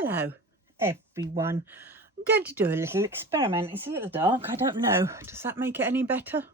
Hello everyone. I'm going to do a little experiment. It's a little dark, I don't know. Does that make it any better?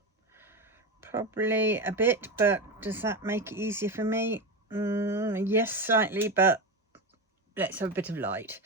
Probably a bit, but does that make it easier for me? Yes, slightly, but let's have a bit of light.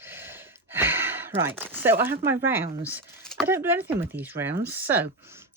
Right, so I have my rounds. I don't do anything with these rounds, so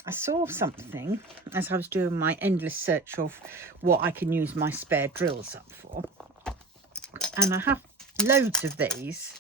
I saw something as I was doing my endless search of what I can use my spare drills up for. And I have loads of these,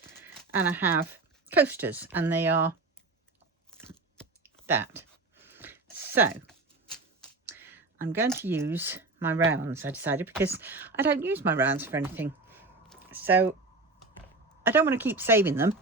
and I have coasters, and they are that. So I'm going to use my rounds, I decided, because I don't use my rounds for anything. So I don't want to keep saving them,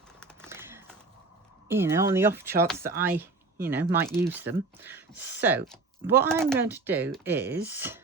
you know, on the off chance that I, you know, might use them. So what I'm going to do is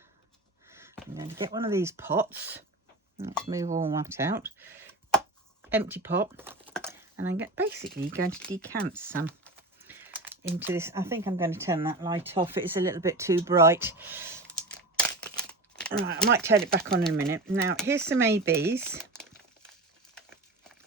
I'm going to get one of these pots. Let's move all that out. Empty pot. And I'm basically going to decant some into this. I think I'm going to turn that light off. It is a little bit too bright. Right, I might turn it back on in a minute. Now, here's some ABs.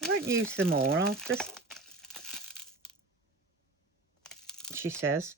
I won't use them all. I'll just, she says.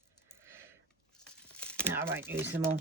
No, I won't use them all.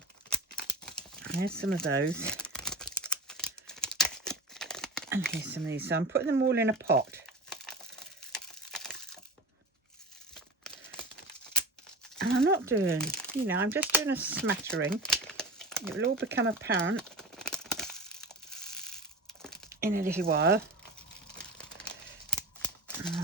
Here's some of those. And here's some of these. So I'm putting them all in a pot. And I'm not doing, you know, I'm just doing a smattering. It will all become apparent in a little while.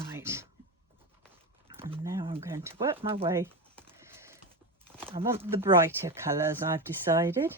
Right. And now I'm going to work my way. I want the brighter colours, I've decided.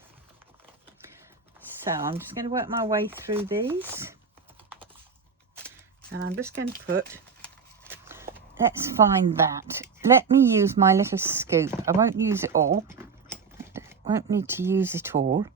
So I'm just going to work my way through these. And I'm just going to put, let's find that. Let me use my little scoop. I won't use it all. Won't need to use it all.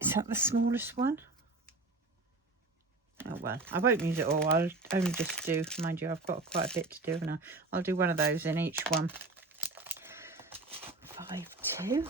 Is that the smallest one? Oh well, I won't use it all. I'll only just do, mind you, I've got quite a bit to do, and I'll do one of those in each one. 5-2.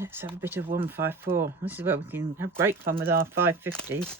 Let's have a bit of 154. This is where we can have great fun with our 550s.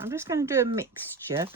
I'm just going to do a mixture.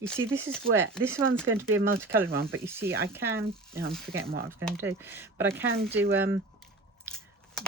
You see, this is where, this one's going to be a multicoloured one, but you see, I can, oh, I'm forgetting what I was going to do, but I can do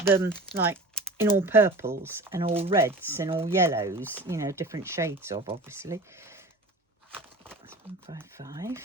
them like in all purples and all reds and all yellows, you know, different shades of, obviously. That's 155.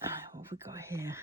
What have we got here?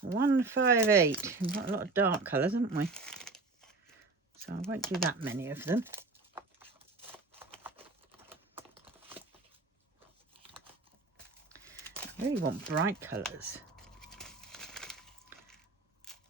158. We've got a lot of dark colours, haven't we? So I won't do that many of them. I really want bright colours.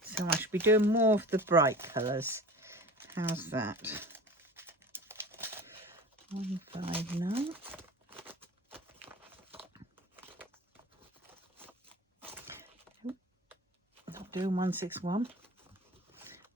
So I should be doing more of the bright colours. How's that? 159. Not doing 161.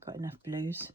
Got enough blues.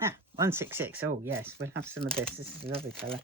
166. Oh yes, we'll have some of this. This is a lovely colour.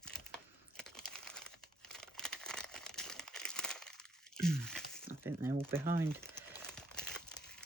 I think they're all behind.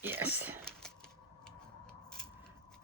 Yes,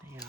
they are.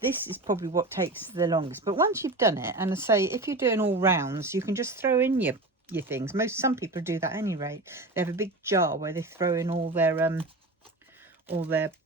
This is probably what takes the longest, but once you've done it, and I say if you're doing all rounds, you can just throw in your things. Some people do that anyway. They have a big jar where they throw in all their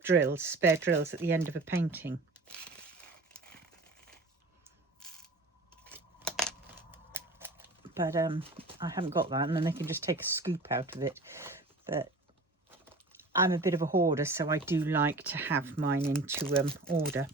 drills, spare drills, at the end of a painting. But I haven't got that, and then they can just take a scoop out of it. But I'm a bit of a hoarder, so I do like to have mine into order.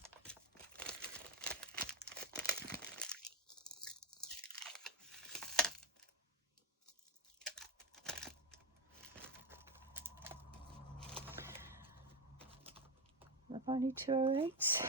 Have I only 208s?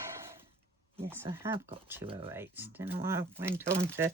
Yes, I have got 208s. Don't know why I went on to...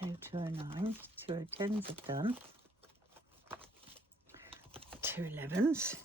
No 209s, 210s I've done. 211s.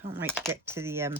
Can't wait to get to the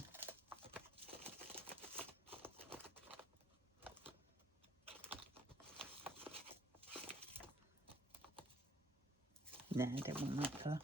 no, I don't want that colour.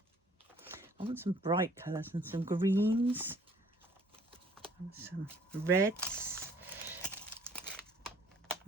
I want some bright colours and some greens and some reds.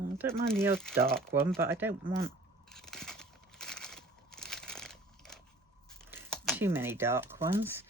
I don't mind the odd dark one, but I don't want too many dark ones.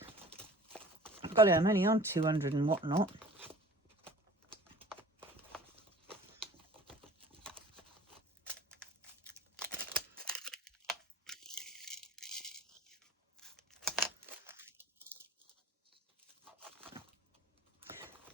Golly, I'm only on 200 and whatnot.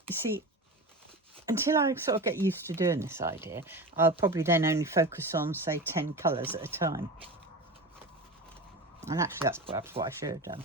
You see, until I sort of get used to doing this idea, I'll probably then only focus on, say, 10 colours at a time. And actually, that's perhaps what I should have done.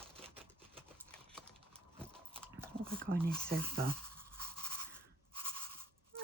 What have I got in here so far?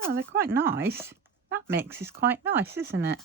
Oh, they're quite nice. That mix is quite nice, isn't it?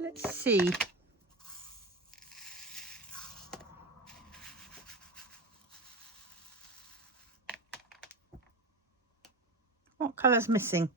Let's see. What colour's missing?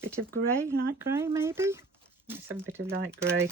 Bit of grey, light grey maybe? Let's have a bit of light grey.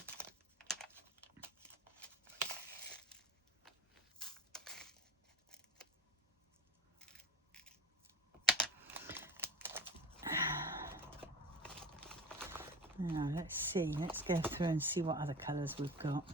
Now let's see, let's go through and see what other colours we've got.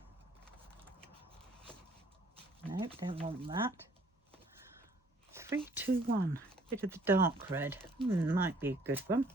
Nope, don't want that. 321, bit of the dark red. Might be a good one.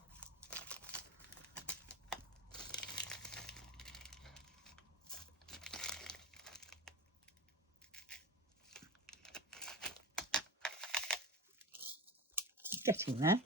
Getting there.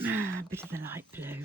A bit of the light blue.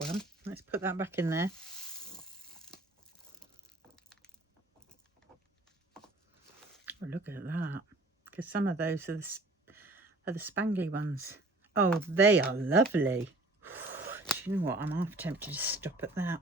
Well, let's put that back in there. Oh, look at that. Because some of those are the spangly ones. Oh, they are lovely. Do you know what? I'm half tempted to stop at that.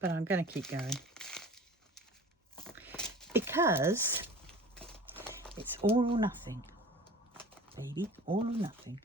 But I'm going to keep going. Because it's all or nothing. Baby, all or nothing.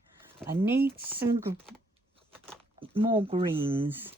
I need some more greens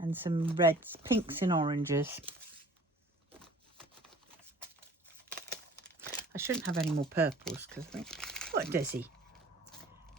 and some reds, pinks and oranges. I shouldn't have any more purples because I think, what, Desi?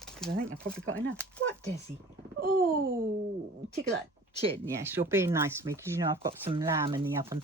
Because I think I've probably got enough. What, Desi? Oh, tickle that chin. Yes, you're being nice to me because you know I've got some lamb in the oven.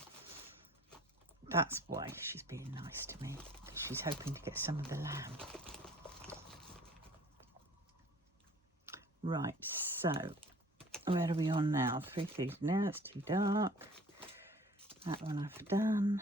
That's why she's being nice to me. She's hoping to get some of the lamb. Right, so where are we on now? 3 now, it's too dark. That one I've done.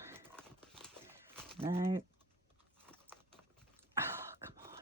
No. Oh, come on.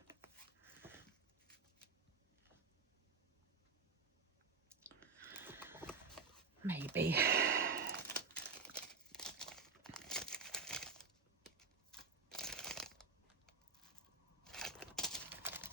Maybe.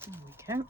There we go.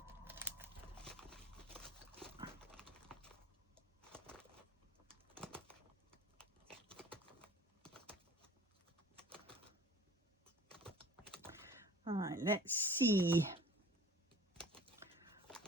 All right, let's see.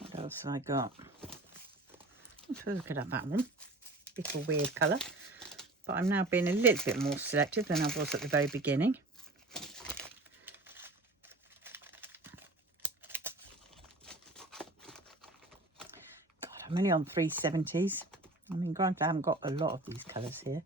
What else have I got? I suppose I could have that one. Bit of a weird colour. But I'm now being a little bit more selective than I was at the very beginning. God, I'm only on 370s. I mean, granted, I haven't got a lot of these colours here.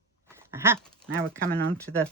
Aha! Now we're coming on to the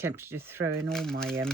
tempted to throw in all my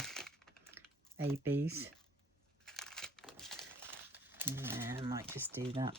ABs. Yeah, I might just do that.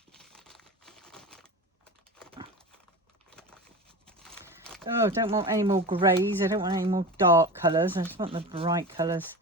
Oh, I don't want any more greys. I don't want any more dark colours. I just want the bright colours.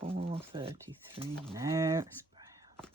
$4.33. No, it's brown.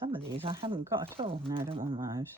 Some of these I haven't got at all. No, I don't want those.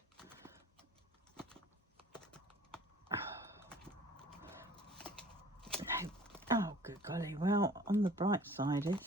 No. Oh, good golly. Well, on the bright side is,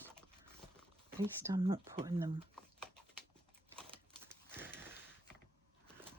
at least I'm not putting them.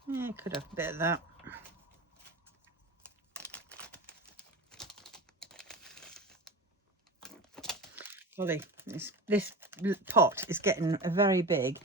Yeah, could have a bit of that. Golly, this pot is getting very big,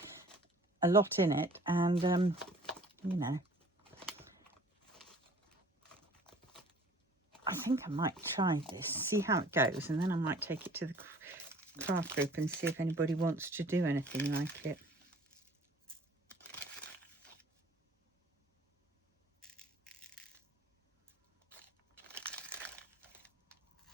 a lot in it, and you know, I think I might try this, see how it goes, and then I might take it to the craft group and see if anybody wants to do anything like it.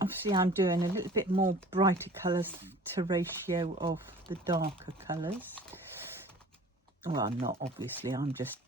Obviously I'm doing a little bit more brighter colours to ratio of the darker colours. Well, I'm not, obviously, I'm just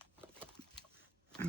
I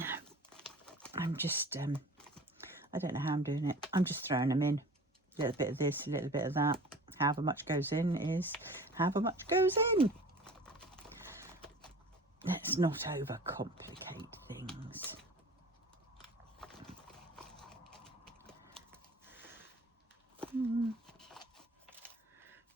don't know how I'm doing it. I'm just throwing them in. A little bit of this, a little bit of that. However much goes in is however much goes in. Let's not overcomplicate things.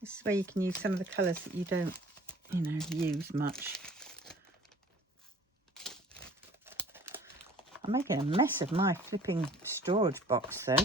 This is where you can use some of the colours that you don't, you know, use much. I'm making a mess of my flipping storage box though.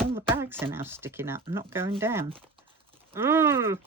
All the bags are now sticking up and not going down. But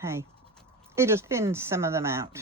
hey, it'll thin some of them out.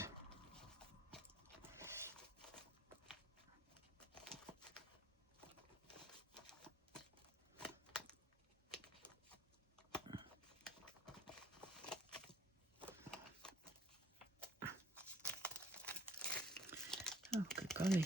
Oh, good golly.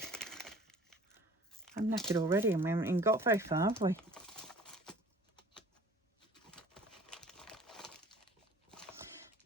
I'm knackered already and we haven't even got very far, have we?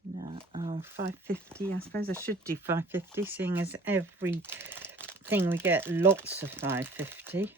No, oh, 550. I suppose I should do 550, seeing as everything we get lots of 550.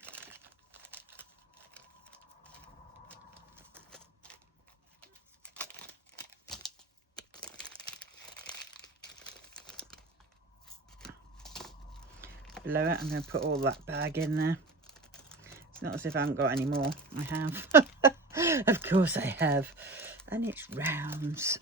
Below it, I'm going to put all that bag in there. It's not as if I haven't got any more. I have. Of course I have. And it's rounds.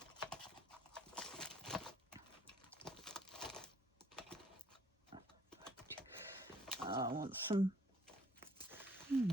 Oh, I want some.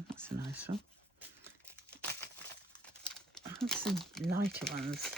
That's a nice one. I want some lighter ones.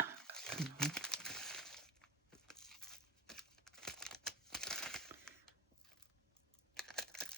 Oh, come on.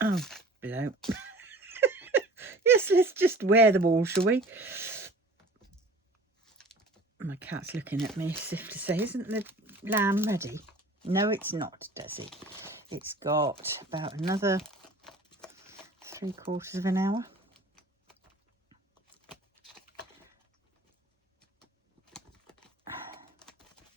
Oh, blow. Yes, let's just wear them all, shall we? My cat's looking at me as if to say, isn't the lamb ready? No, it's not, does it? It's got about another 3/4 of an hour.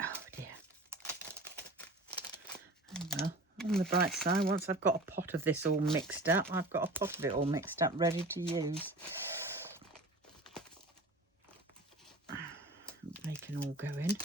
Oh dear. Oh well. On the bright side, once I've got a pot of this all mixed up, I've got a pot of it all mixed up ready to use. They can all go in.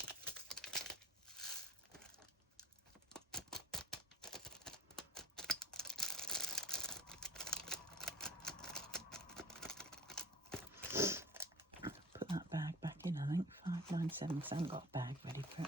Put that bag back in, I think. 597, so I haven't got a bag ready for it.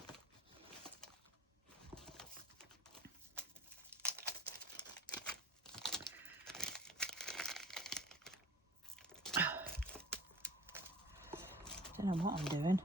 Don't know what I'm doing.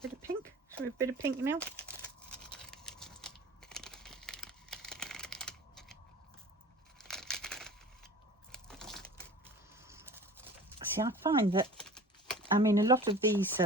Bit of pink. Shall we have a bit of pink now? See, I find that, I mean, a lot of these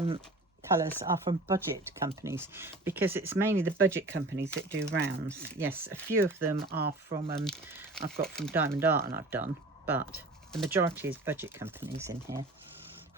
colours are from budget companies, because it's mainly the budget companies that do rounds. Yes, a few of them are from, I've got from Diamond Art and I've done, but the majority is budget companies in here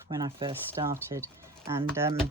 when I first started. And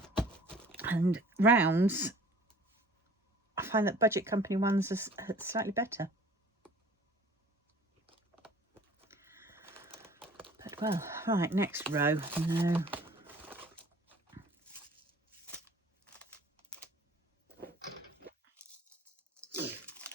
rounds, I find that budget company ones are slightly better. But well, right, next row. No.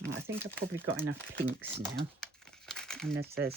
Well, I think I've probably got enough pinks now, unless there's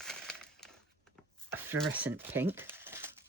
a fluorescent pink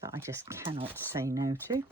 that I just cannot say no to.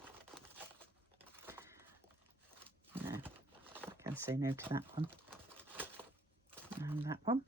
No, I can say no to that one. And that one.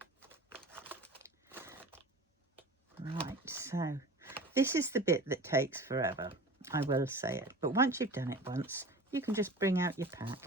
Right, so this is the bit that takes forever, I will say it. But once you've done it once, you can just bring out your pack.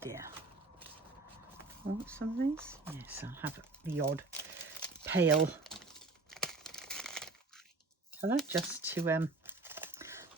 Dear. Oh, some of these? Yes, I'll have the odd pale colour just to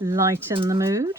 lighten the mood.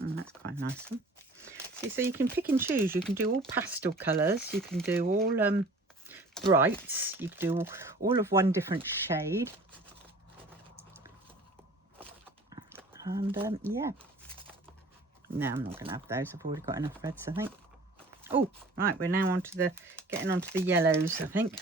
That's quite a nice one. See, so you can pick and choose. You can do all pastel colours. You can do all brights. You can do all of one different shade. And yeah. No, I'm not going to have those. I've already got enough reds, I think. Oh, right. We're now getting onto the yellows, I think.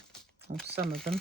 Or some of them.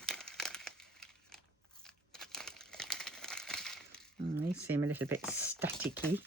These seem a little bit staticky.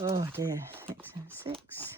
Oh dear, 6 and 6.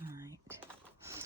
Right.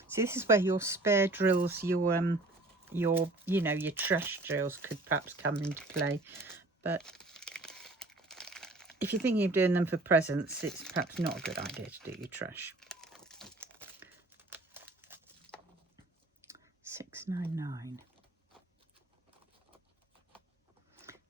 See, this is where your spare drills, your you know, your trash drills could perhaps come into play. But if you're thinking of doing them for presents, it's perhaps not a good idea to do your trash. 699.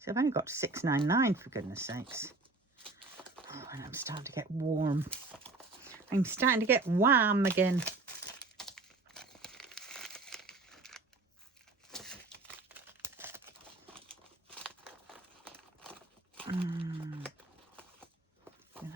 So I've only got 699, for goodness sakes. Oh, and I'm starting to get warm. I'm starting to get warm again.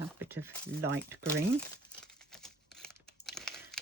A bit of light green.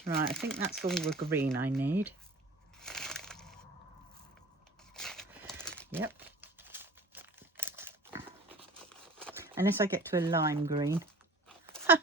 Right, I think that's all the green I need. Yep. Unless I get to a lime green. Ha!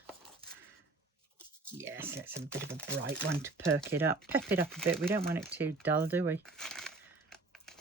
Yes, that's a bit of a bright one to perk it up. Pep it up a bit. We don't want it too dull, do we?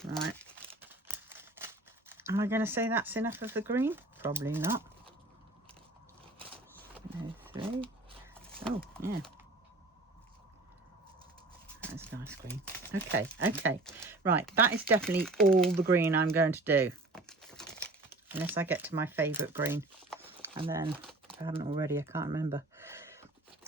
Right. Am I going to say that's enough of the green? Probably not. 3. Oh, yeah. That's nice green. Okay, okay. Right, that is definitely all the green I'm going to do. Unless I get to my favourite green. And then, if I haven't already, I can't remember.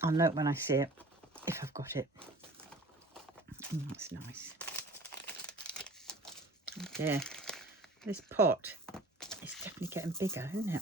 I'll note when I see it, if I've got it. That's nice. Oh dear. This pot is definitely getting bigger, isn't it?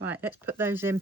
Right, let's put those in,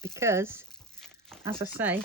because, as I say,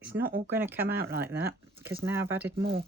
it's not all going to come out like that, because now I've added more.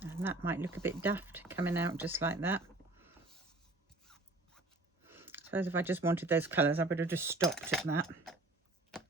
And that might look a bit daft coming out just like that. I suppose if I just wanted those colours, I would have just stopped at that. But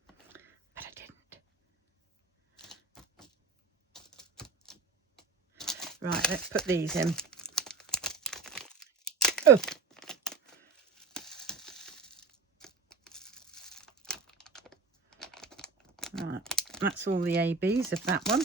I didn't. Right, let's put these in. Oh! Right, that's all the ABs of that one.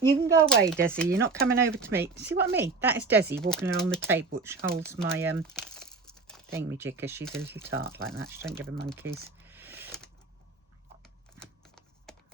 You can go away, Desi. You're not coming over to me. See what I mean? That is Desi walking along the tape, which holds my thingamajig, because she's a little tart like that. She don't give her monkeys.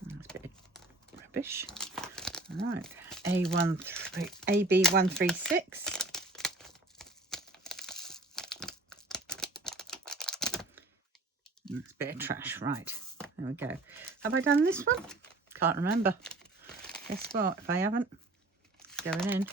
That's a bit of rubbish. All right, AB136. That's a bit of trash. Right, there we go. Have I done this one? Can't remember. Guess what? If I haven't, it's going in.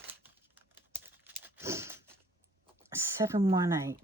718.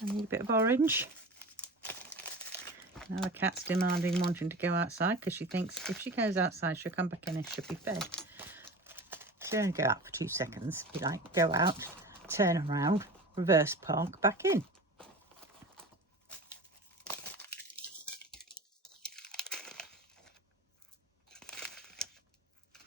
I need a bit of orange. Now the cat's demanding, wanting to go outside because she thinks if she goes outside, she'll come back in and she'll be fed. She'll only go out for 2 seconds. Be like, go out, turn around, reverse park, back in.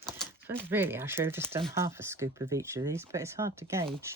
I suppose really I should have just done half a scoop of each of these, but it's hard to gauge.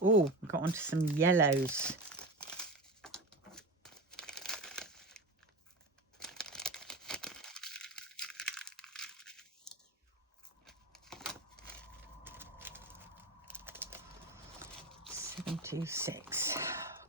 Oh, got onto some yellows. $726. Oh,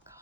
God.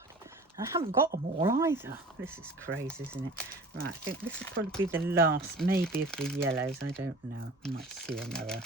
I haven't got them all either. This is crazy, isn't it? Right, I think this will probably be the last, maybe of the yellows. I don't know. I might see another.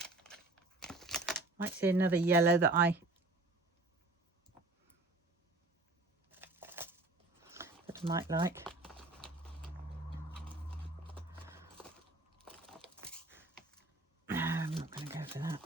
Might see another yellow that I might like. No, I'm not going to go for that.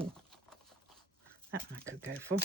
Oh, that I could go for.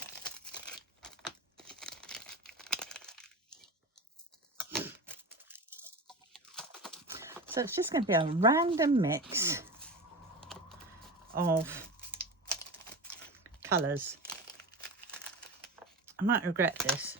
So it's just going to be a random mix of colours. I might regret this.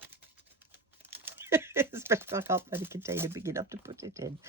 Especially if I can't find a container big enough to put it in.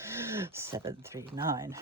739.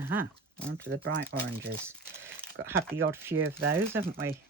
Aha, on to the bright oranges. Got to have the odd few of those, haven't we?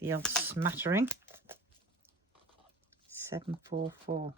The odd smattering. 744.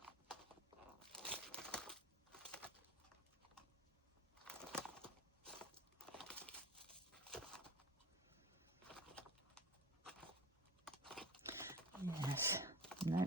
Yes. No.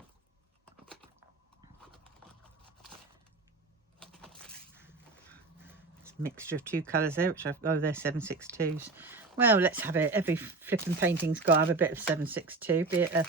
Mixture of two colours there, which I've, oh, they're 762s. Well, let's have it. Every flipping painting's got to have a bit of 762, be it a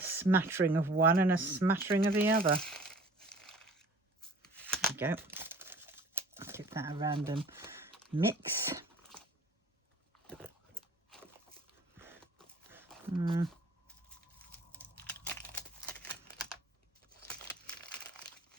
smattering of one and a smattering of the other. There we go. I'll give that a random mix.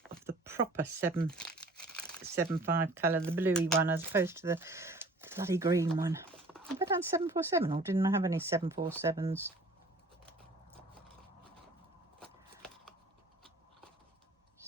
Of the proper 775 colour, the bluey one, as opposed to the bloody green one. Have I done 747 or didn't I have any 747s?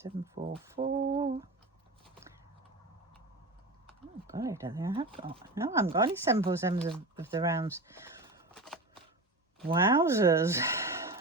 Seven, 4, 4. Oh God, I don't think I have got. No, I haven't got any 747s of the rounds. Wowzers!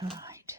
Right.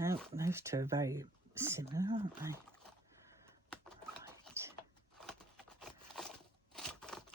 No, those two are very similar, aren't they?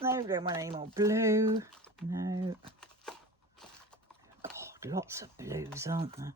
No, we don't want any more blue. No. God, lots of blues, aren't there?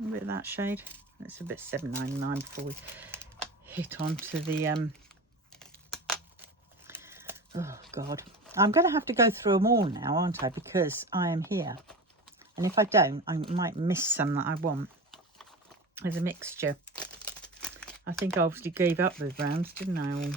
A bit of that shade. It's a bit 799 before we hit onto the oh God. I'm going to have to go through them all now, aren't I? Because I am here. And if I don't, I might miss some that I want. There's a mixture. I think I obviously gave up with rounds, didn't I?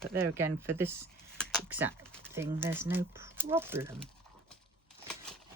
But there again, for this exact thing, there's no problem.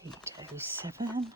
807.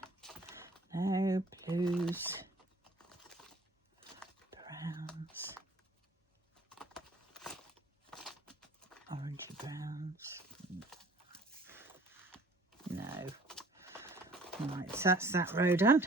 No blues. Browns. Orangey browns. No. Right, so that's that row done.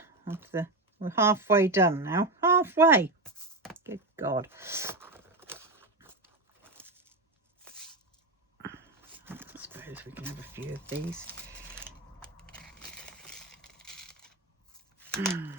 We're halfway done now. Halfway. Good God. I suppose we can have a few of these. And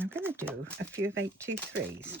I'm going to do a few of 823s.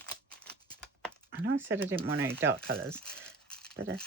I know I said I didn't want any dark colours, but a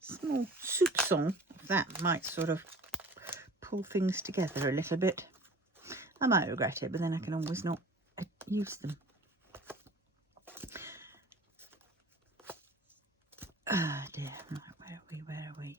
small soupçon of that might sort of pull things together a little bit. I might regret it, but then I can always not use them. Oh dear, right, where are we?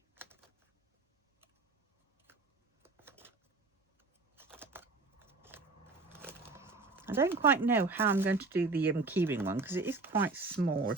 I don't quite know how I'm going to do the keyring one because it is quite small,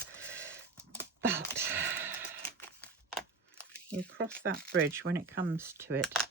but you cross that bridge when it comes to it.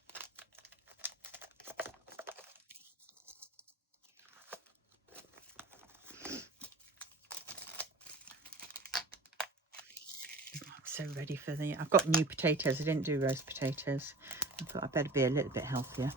I'm so ready for I've got new potatoes. I didn't do roast potatoes. I thought I'd better be a little bit healthier.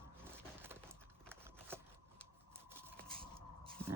No.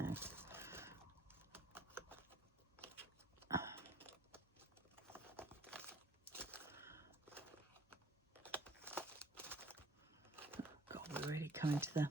God, we're really coming to the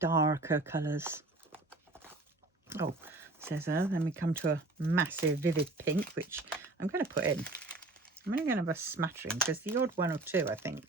darker colours. Oh, says then we come to a massive vivid pink, which I'm going to put in. I'm only going to have a smattering because the odd one or two, I think,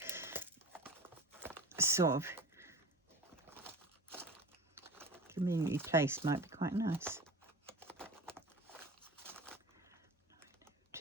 sort of conveniently placed might be quite nice.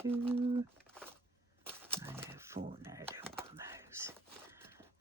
902, 904, no, I don't want those.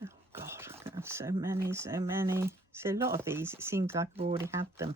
Oh God, I've got so many. So a lot of these, it seems like I've already had them.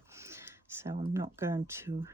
So I'm not going to,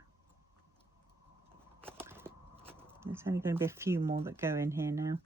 there's only going to be a few more that go in here now.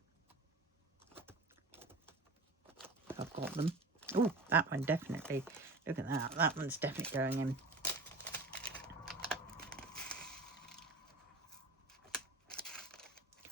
I've got them. Oh, that one definitely. Look at that. That one's definitely going in.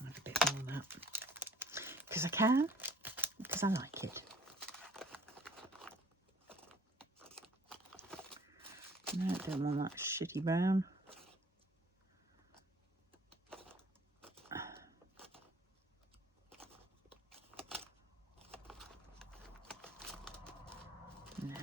I'll have a bit more of that. Because I can. Because I like it. No, I don't want that shitty brown. No.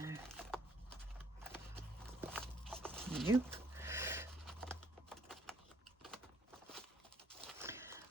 Nope.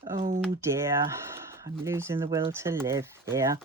Oh dear. I'm losing the will to live here.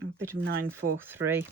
A bit of 943.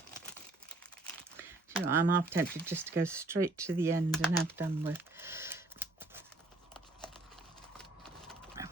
You know, I'm half tempted just to go straight to the end and have done with.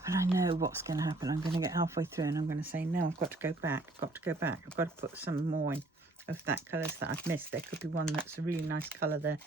But I know what's going to happen. I'm going to get halfway through and I'm going to say, no, I've got to go back. I've got to go back. I've got to put some more in of that colours that I've missed. There could be one that's a really nice colour there.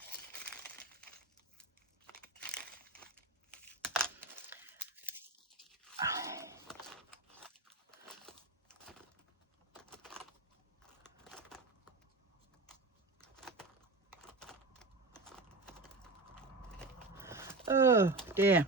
Oh dear.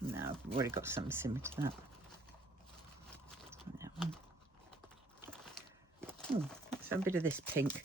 No, I've already got something similar to that. That one. Oh, let's have a bit of this pink.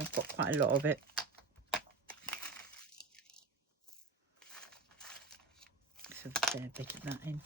I've got quite a lot of it. So a fair bit of that in.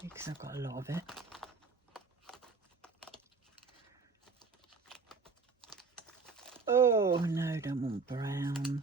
Because I've got a lot of it. Oh no, don't want brown.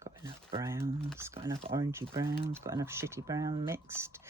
Got enough browns, got enough orangey browns, got enough shitty brown mixed.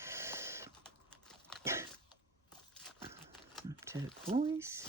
Turquoise.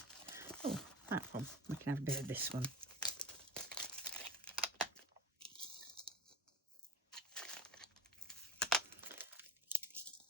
Oh, that one. We can have a bit of this one.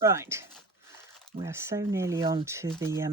Right. We are so nearly on to the yeah,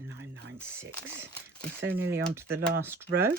996. We're so nearly on to the last row.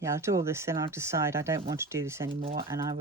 Yeah, I'll do all this, then I'll decide I don't want to do this anymore, and I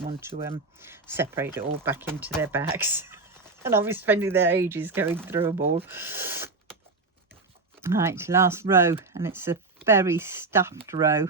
want to separate it all back into their bags. And I'll be spending their ages going through them all. Right, last row, and it's a very stuffed row.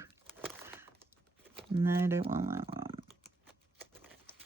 No, I don't want that one.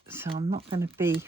So I'm not going to be...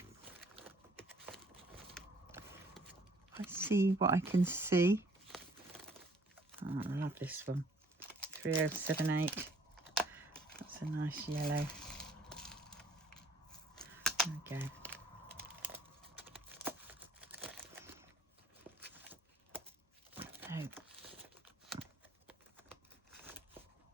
I see what I can see. Oh, I love this one. 3078. That's a nice yellow. There we go.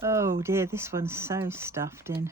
Oh dear, this one's so stuffed in.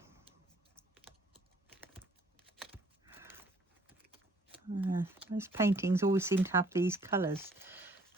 Those paintings always seem to have these colours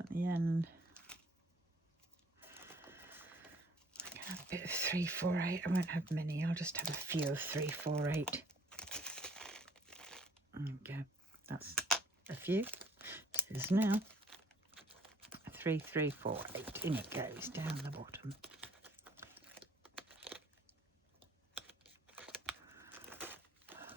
at the end. I can have a bit of 348. I won't have many. I'll just have a few of 348. There we go. That's a few. There's now 3348. In it goes down the bottom.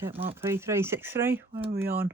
Don't want 3363. Where are we on?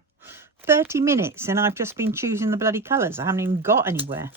30 minutes and I've just been choosing the bloody colours. I haven't even got anywhere.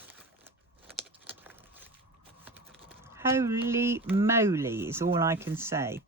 Holy moly is all I can say.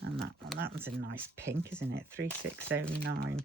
And that one's a nice pink, isn't it? 3609.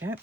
There we go.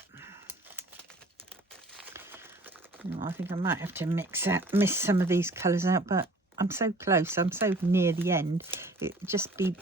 I think I might have to miss some of these colours out, but I'm so close, I'm so near the end, it'd just be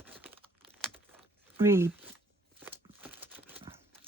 really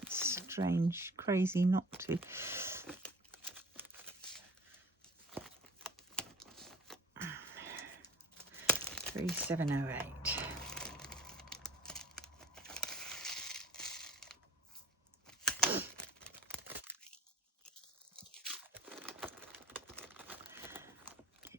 strange, crazy not to. $37.08.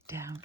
Down.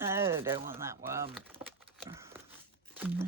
Oh, I don't want that one. No.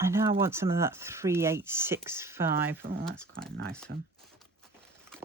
I know I want some of that 3865. Oh, that's quite a nice one.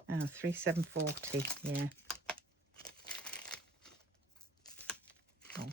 Oh, 3740. Yeah. Oh,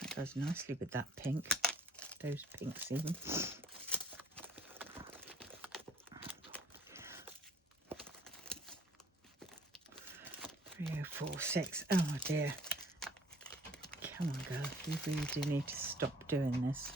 that goes nicely with that pink. Those pinks even. 3046. Oh dear. Come on, girl. You really do need to stop doing this.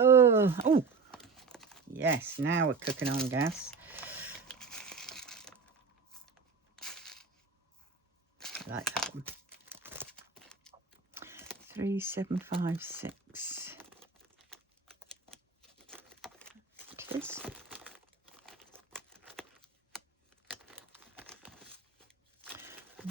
Oh, yes, now we're cooking on gas. I like that one. 3756. It is.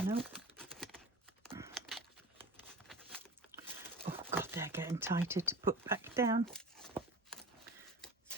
Nope. Oh God, they're getting tighter to put back down.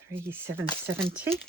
3770.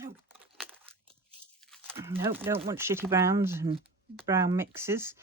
Nope. Nope, don't want shitty browns and brown mixes.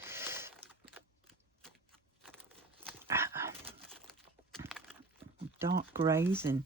Dark greys and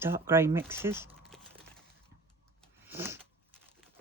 dark grey mixes.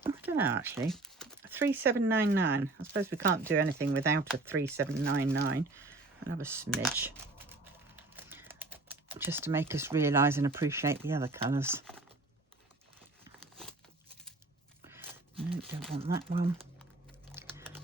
I don't know actually. 3799. I suppose we can't do anything without a 3799. I'll have a smidge. Just to make us realise and appreciate the other colours. No, don't want that one.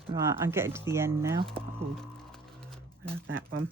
Right, I'm getting to the end now. Oh, I love that one.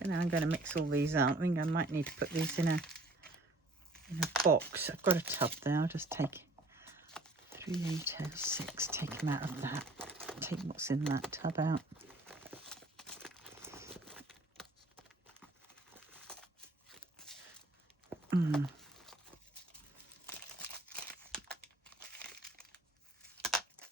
And now I'm going to mix all these out. I think I might need to put these in a box. I've got a tub there. I'll just take 3806. Take them out of that. Take what's in that tub out.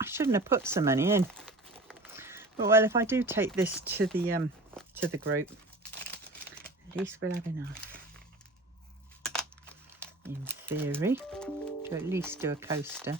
I shouldn't have put so many in. But well, if I do take this to the group, at least we'll have enough. In theory, to at least do a coaster.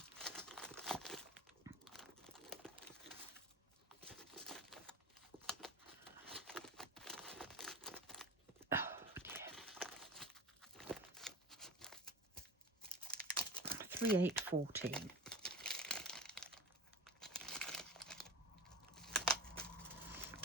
3814.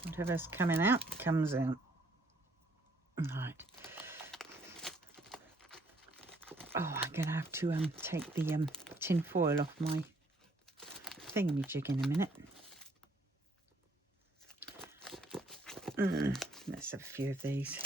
Whatever's coming out comes out. Right. Oh, I'm gonna have to take the tin foil off my thingamajig in a minute. Let's have a few of these.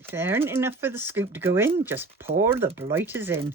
If there isn't enough for the scoop to go in, just pour the blighters in.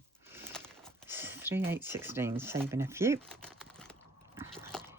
3, 8, 16, saving a few.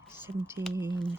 17,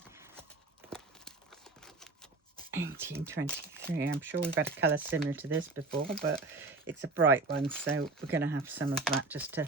18, 23. I'm sure we've had a colour similar to this before, but it's a bright one, so we're going to have some of that just to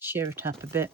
cheer it up a bit.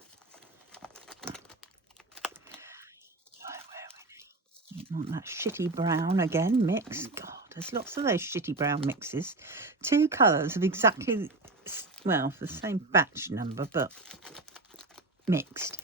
Don't want that shitty brown again mix. God, there's lots of those shitty brown mixes. 2 colours of exactly, well, the same batch number, but mixed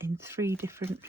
in 3 different.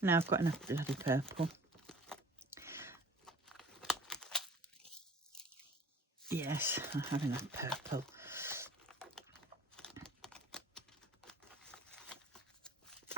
Now I've got enough bloody purple. Yes, I have enough purple.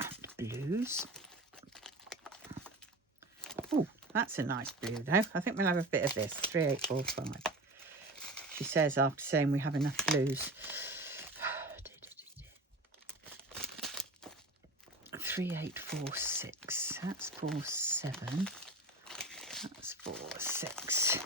And blues. Oh, that's a nice blue though. I think we'll have a bit of this. 3, 8, 4, 5. She says after saying we have enough blues. 3, 8, 4, 6. That's 4, 7. That's 4, 6.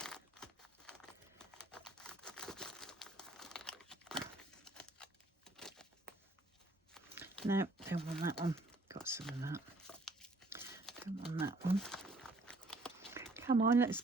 No, don't want that one. Got some of that. Don't want that one. Come on, let's.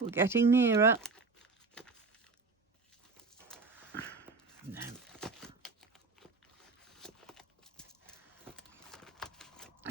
We're getting nearer. No.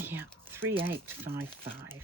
Yeah, 3, 8, 5, 5.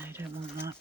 I don't want that.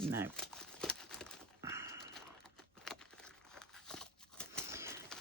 No.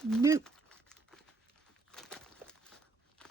Nope.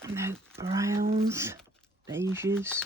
No browns, beiges.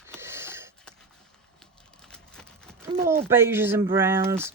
More beiges and browns.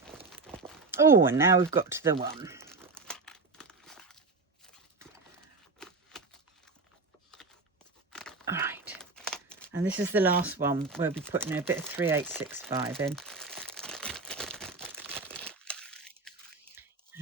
Oh, and now we've got to the one. All right. And this is the last one. We'll be putting a bit of 3865 in.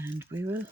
And we will.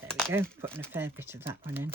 There we go. Putting a fair bit of that one in.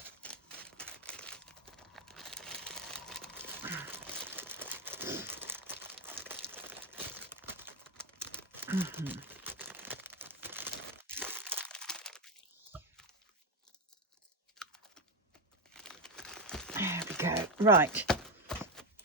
There we go. Right.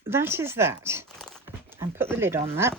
That is that. And put the lid on that.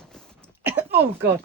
Oh, God.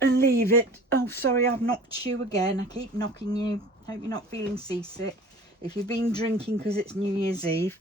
And leave it. Oh, sorry, I've knocked you again. I keep knocking you. Hope you're not feeling seasick. If you've been drinking because it's New Year's Eve,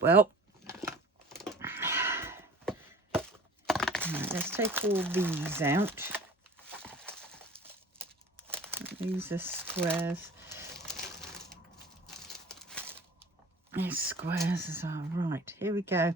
well, right, let's take all these out. These are squares. These squares as well. Right, here we go.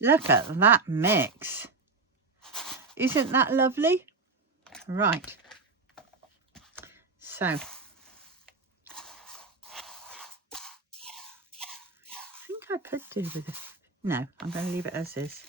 Look at that mix. Isn't that lovely? Right. So, I think I could do with it. No, I'm going to leave it as is.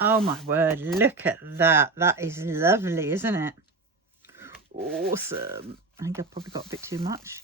Oh my word, look at that. That is lovely, isn't it? Awesome. I think I've probably got a bit too much.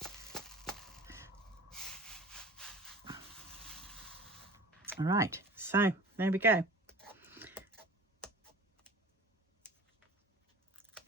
All right, so there we go.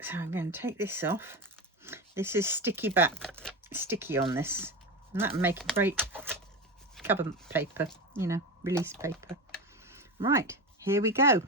So I'm going to take this off. This is sticky on this, and that would make a great cover paper, you know, release paper. Right, here we go.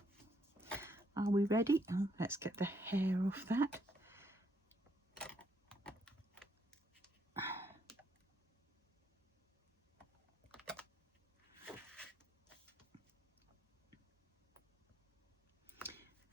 Are we ready? Oh, let's get the hair off that.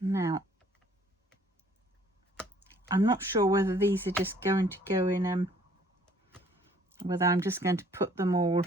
Now, I'm not sure whether these are just going to go in, whether I'm just going to put them all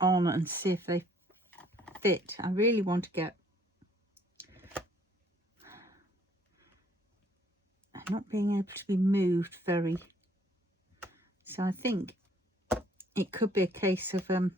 on and see if they fit. I really want to get, not being able to be moved very, so I think it could be a case of doing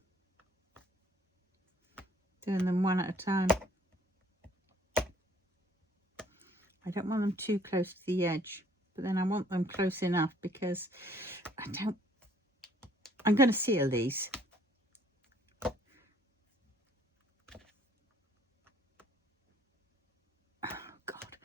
them one at a time. I don't want them too close to the edge, but then I want them close enough because I'm going to seal these. Oh God.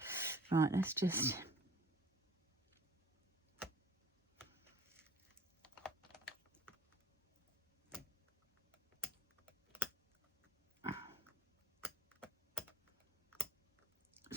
Right, let's just...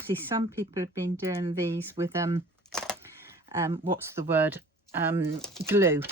See, some people have been doing these with what's the word, glue,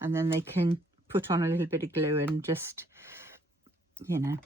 and then they can put on a little bit of glue and just, you know,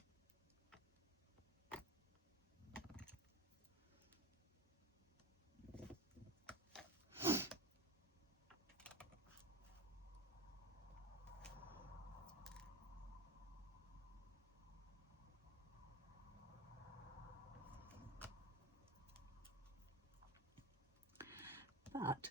but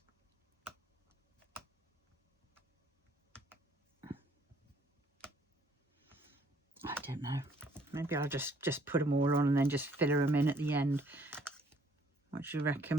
I don't know, maybe I'll just put them all on and then just filler them in at the end. What do you reckon?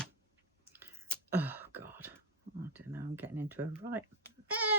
Oh God, I don't know, I'm getting into a right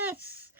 mess.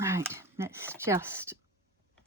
Right, let's just,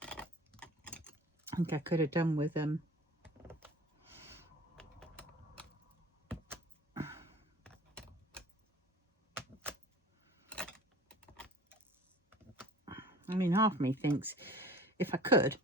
I think I could have done with them. I mean, half of me thinks if I could,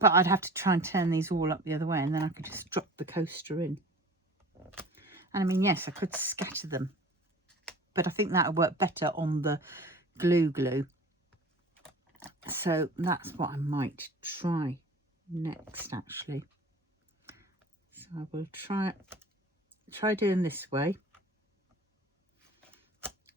but I'd have to try and turn these all up the other way, and then I could just drop the coaster in. And I mean, yes, I could scatter them, but I think that would work better on the glue. So that's what I might try next, actually. So I will try doing this way,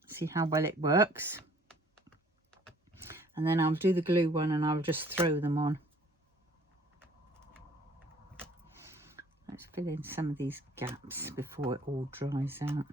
see how well it works, and then I'll do the glue one and I'll just throw them on. Let's fill in some of these gaps before it all dries out.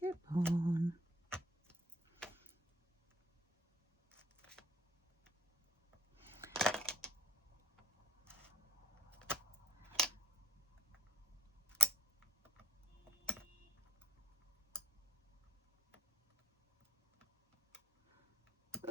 Get on.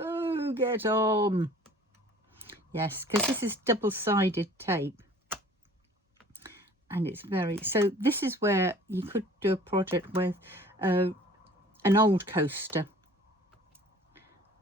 Oh, get on. Yes, because this is double-sided tape, and it's very, so this is where you could do a project with an old coaster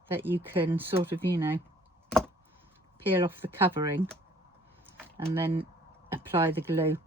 that you can sort of, you know, peel off the covering and then apply the glue.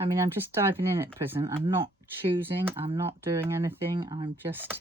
I mean, I'm just diving in at present. I'm not choosing, I'm not doing anything, I'm just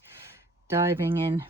diving in.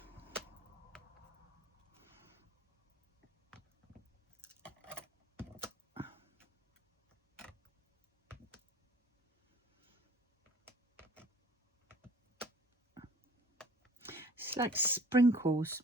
It's like sprinkles.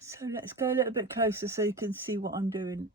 So let's go a little bit closer so you can see what I'm doing.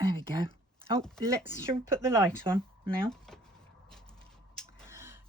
There we go. Oh, shall we put the light on now?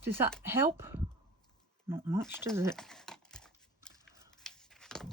Does that help? Not much, does it?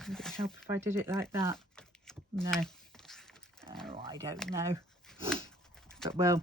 Would it help if I did it like that? No. Oh, I don't know. But well,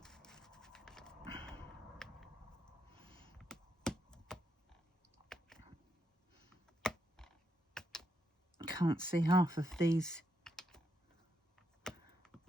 can't see half of these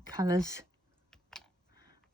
colours.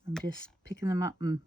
I'm just picking them up and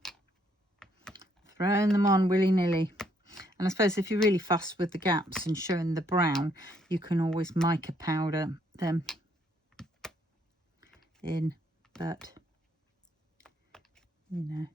throwing them on willy-nilly. And I suppose if you're really fussed with the gaps and showing the brown, you can always mica powder them in, but you know.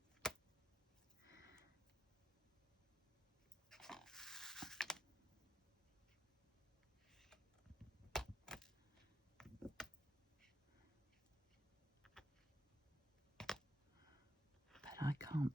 But I can't.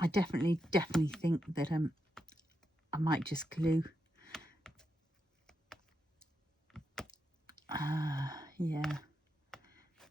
I definitely think that I might just glue. Yeah,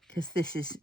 because this is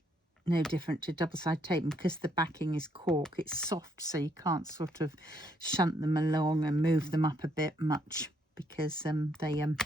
no different to double-sided tape, and because the backing is cork, it's soft, so you can't sort of shunt them along and move them up a bit much, because they aren't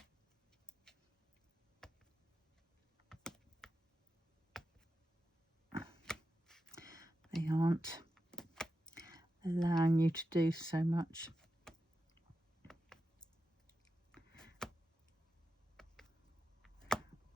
allowing you to do so much.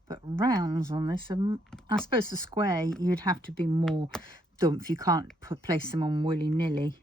But rounds on this, I suppose the square, you'd have to be more dumph. You can't place them on willy-nilly.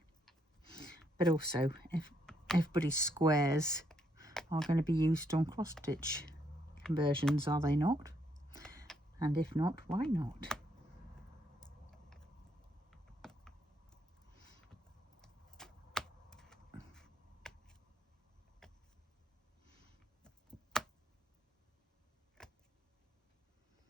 But also, if everybody's squares are going to be used on cross-stitch conversions, are they not? And if not, why not?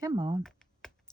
Come on.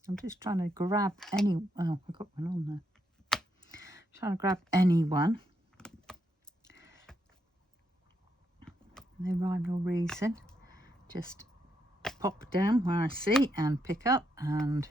I'm just trying to grab any... Oh, I got one on there. Trying to grab any one. No rhyme or reason. Just pop down where I see and pick up, and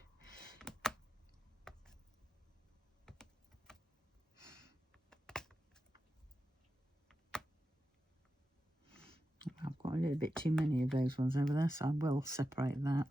I've got a little bit too many of those ones over there, so I will separate that.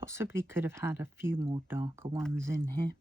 Possibly could have had a few more darker ones in here.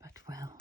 But well.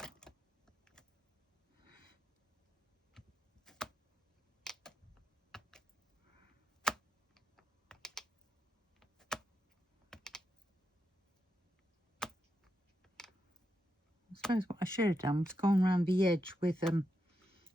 I suppose what I should have done was gone around the edge with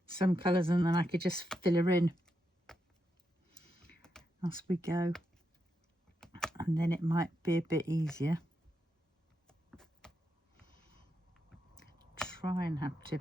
some colours, and then I could just fill her in as we go, and then it might be a bit easier. Try and have to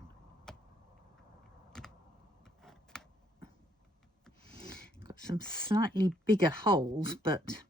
got some slightly bigger holes, but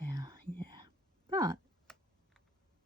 yeah, but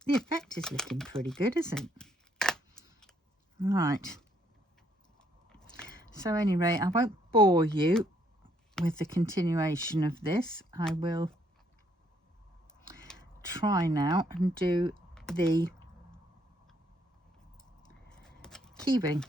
the effect is looking pretty good, isn't it? Right. So anyway, I won't bore you with the continuation of this. I will try now and do the keyring.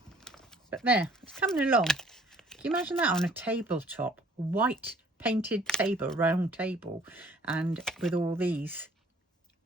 But there, it's coming along. Can you imagine that on a tabletop? White painted table, round table, and with all these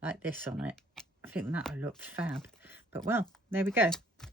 like this on it. I think that would look fab. But well, there we go.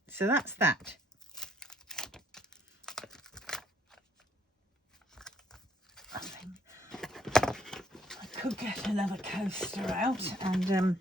So that's that. I think I could get another coaster out, and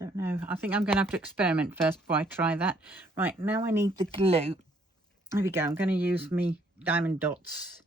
don't know. I think I'm going to have to experiment first before I try that. Right, now I need the glue. There we go. I'm going to use me Diamond Dots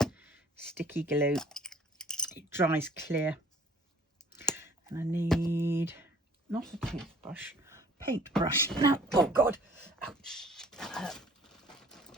sticky glue. It dries clear. And I need not a toothbrush, paintbrush. No, oh God, ouch,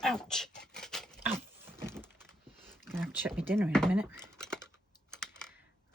ouch, ow. I'm going to have to check my dinner in a minute.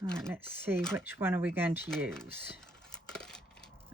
Right, let's see, which one are we going to use?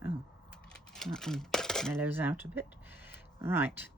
Oh, that one mellows out a bit. Right.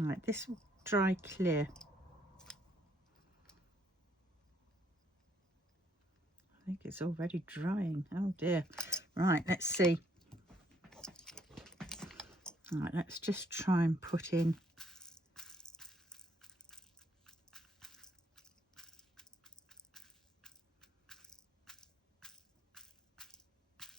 Right, this will dry clear. I think it's already drying. Oh dear. Right, let's see. Right, let's just try and put in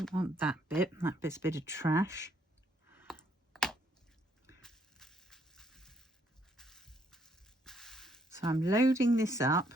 don't want that bit. That bit's a bit of trash. So I'm loading this up.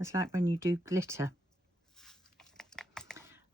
It's like when you do glitter.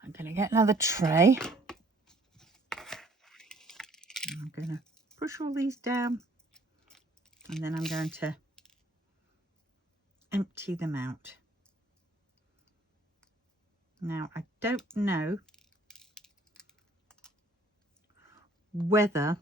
I'm going to get another tray. I'm going to push all these down. And then I'm going to empty them out. Now, I don't know whether...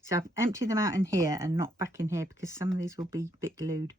So I've emptied them out in here and not back in here because some of these will be a bit glued.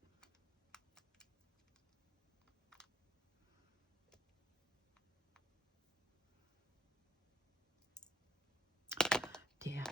Dear.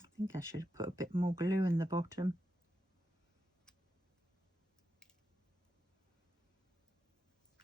I think I should have put a bit more glue in the bottom.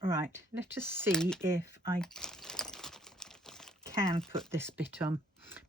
Right, let us see if I can put this bit on.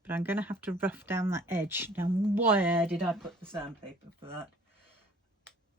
But I'm going to have to rough down that edge. Now, where did I put the sandpaper for that?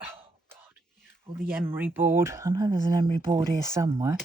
Oh, God. Oh, the emery board. I know there's an emery board here somewhere.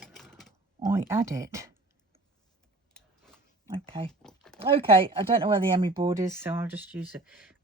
I add it. Okay. Okay, I don't know where the emery board is, so I'll just use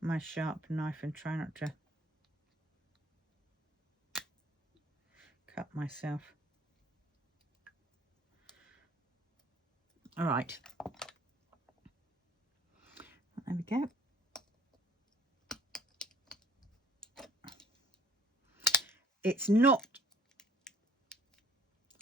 my sharp knife and try not to cut myself. All right. There we go. It's not,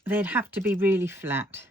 they'd have to be really flat.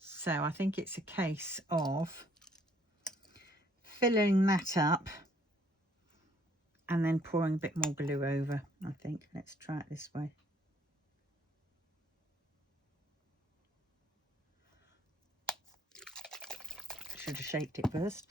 So I think it's a case of filling that up and then pouring a bit more glue over, I think. Let's try it this way. Should have shaped it first.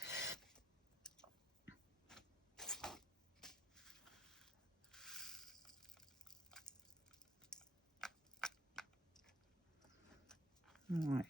All right,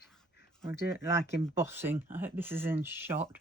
we'll do it like embossing. I hope this is in shot.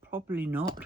Probably not.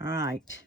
All right.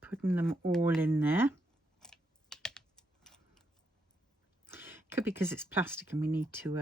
Putting them all in there. Could be because it's plastic and we need to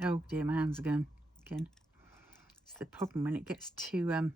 oh dear, my hands are going again. It's the problem when it gets too I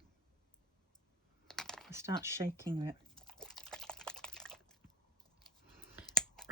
start shaking it.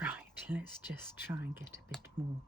Right, let's just try and get a bit more.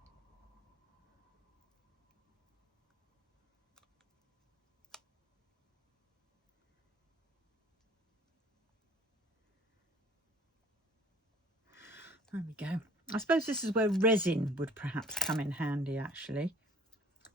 There we go. I suppose this is where resin would perhaps come in handy, actually.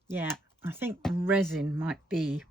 Yeah, I think resin might be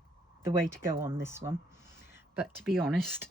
the way to go on this one. But to be honest,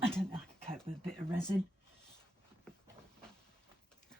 I don't know, I could cope with a bit of resin.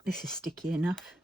This is sticky enough.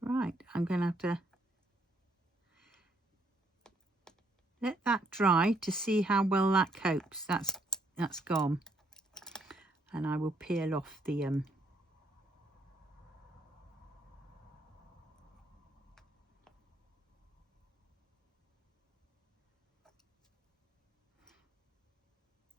Right, I'm going to have to let that dry to see how well that copes. That's gone. And I will peel off the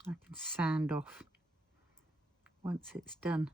I can sand off once it's done.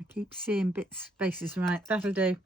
I keep seeing bits, spaces. Right, that'll do.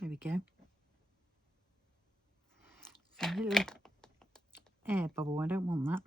There we go. So a little air bubble, I don't want that.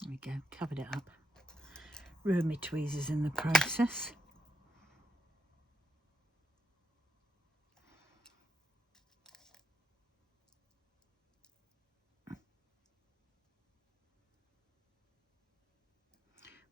There we go, covered it up. Ruined my tweezers in the process.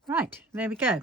Right, there we go.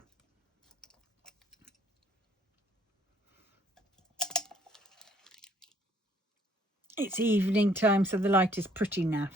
It's evening time, so the light is pretty naff.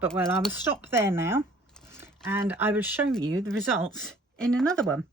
But well, I will stop there now and I will show you the results in another one.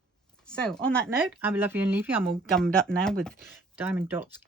So on that note, I will love you and leave you. I'm all gummed up now with Diamond Dots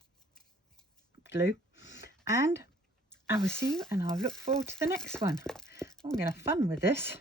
glue. And I will see you and I'll look forward to the next one. I'm going to have fun with this.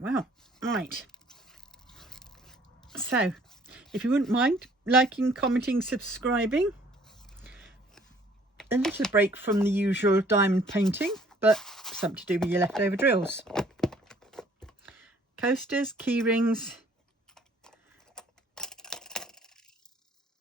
Wow, right. So if you wouldn't mind liking, commenting, subscribing. A little break from the usual diamond painting, but something to do with your leftover drills. Coasters, key rings,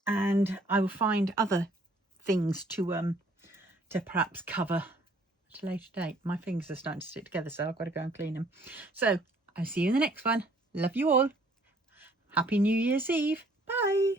and I will find other things to perhaps cover at a later date. My fingers are starting to stick together, so I've got to go and clean them. So I'll see you in the next one. Love you all. Happy New Year's Eve. Bye.